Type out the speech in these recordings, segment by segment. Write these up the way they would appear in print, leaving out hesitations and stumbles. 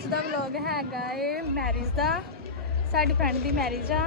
ਅੱਜ ਦਾ ਵਲੌਗ ਹੈਗਾ ਏ ਮੈਰਿਜ ਦਾ। ਸਾਡੀ ਫਰੈਂਡ ਦੀ ਮੈਰਿਜ ਆ,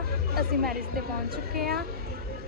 ਅਸੀਂ ਮੈਰਿਜ ਤੇ ਪਹੁੰਚ ਚੁੱਕੇ ਆ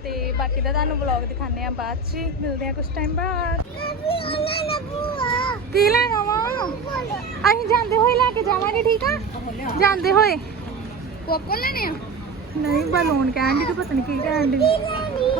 ਤੇ ਬਾਕੀ ਦਾ ਤੁਹਾਨੂੰ ਵਲੌਗ ਦਿਖਾਣੇ ਆ ਬਾਅਦ 'ਚ। ਮਿਲਦੇ ਆ ਕੁਝ ਟਾਈਮ ਬਾਅਦ। ਕੀ ਲੈਣਾ ਵਾ? ਅਸੀਂ ਜਾਂਦੇ ਹੋਏ ਲੈ ਕੇ ਜਾਵਾਂਗੇ, ਠੀਕ ਆ? ਜਾਂਦੇ ਹੋਏ ਪੋਪਕੌਰਨ ਲੈਣੇ ਆ? ਨਹੀਂ, ਬਲੂਨ ਕਹਿਣ ਦੀ ਤੇ ਪਤਾ ਨਹੀਂ ਕੀ ਕਹਿਣ ਦੀ।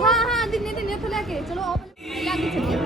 ਹਾਂ ਹਾਂ, ਦਿੰਨੇ ਉੱਥੇ ਲੈ ਕੇ ਚਲੋ, ਉਹ ਲੈ ਕੇ ਚੱਲੀਏ।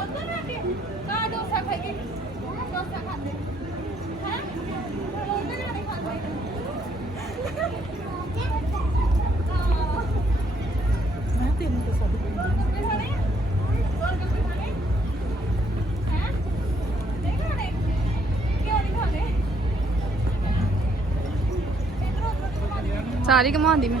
सारी घुमाती मैं।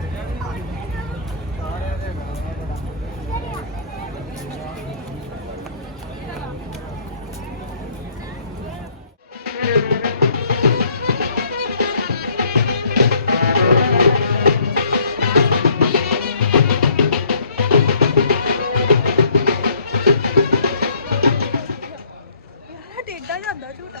टेढ़ा जाता झूटा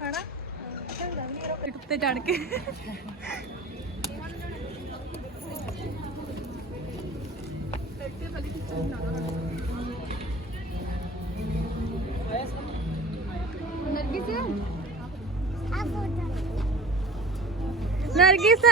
है ना, उत्ते चढ़ के नरगिस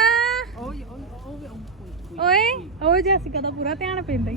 ओए ओए जैसिका दा पूरा ध्यान पैंदा ही।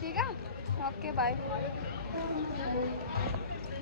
ठीक है, ओके बाय।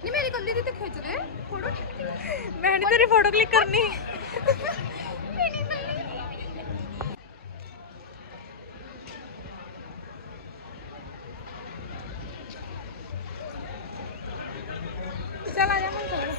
नहीं मेरी गंदी दी ते खिंच दे फोटो। मैं नहीं तेरी फोटो क्लिक करनी। चल आ जा हम चलो।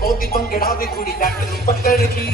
बहुत ही पंगड़ा दे कुड़ी लट नु पकड़ दी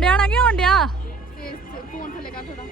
ਹੋਣ ਡਿਆ ਨਾ ਕਿ ਹੋਣ ਡਿਆ ਫੋਨ ਥੱਲੇ ਕਰ ਥੋੜਾ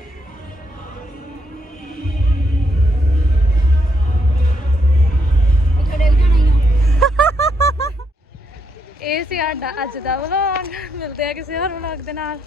ਇਹ ਸੀ ਸਾਡਾ ਅੱਜ ਦਾ ਵਲੌਗ ਮਿਲਦੇ ਆ ਕਿਸੇ ਹੋਰ ਵਲੌਗ ਦੇ ਨਾਲ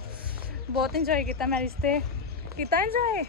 ਬਹੁਤ ਇੰਜੋਏ ਕੀਤਾ ਮੈਰਿਜ ਤੇ ਕੀਤਾ ਇੰਜੋਏ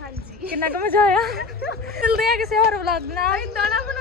ਹਾਂਜੀ ਕਿੰਨਾ ਕੁ ਮਜ਼ਾ ਆਇਆ ਮਿਲਦੇ ਆ ਕਿਸੇ ਹੋਰ ਵਲੌਗ ਦੇ ਨਾਲ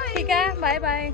ਠੀਕ ਹੈ ਬਾਏ ਬਾਏ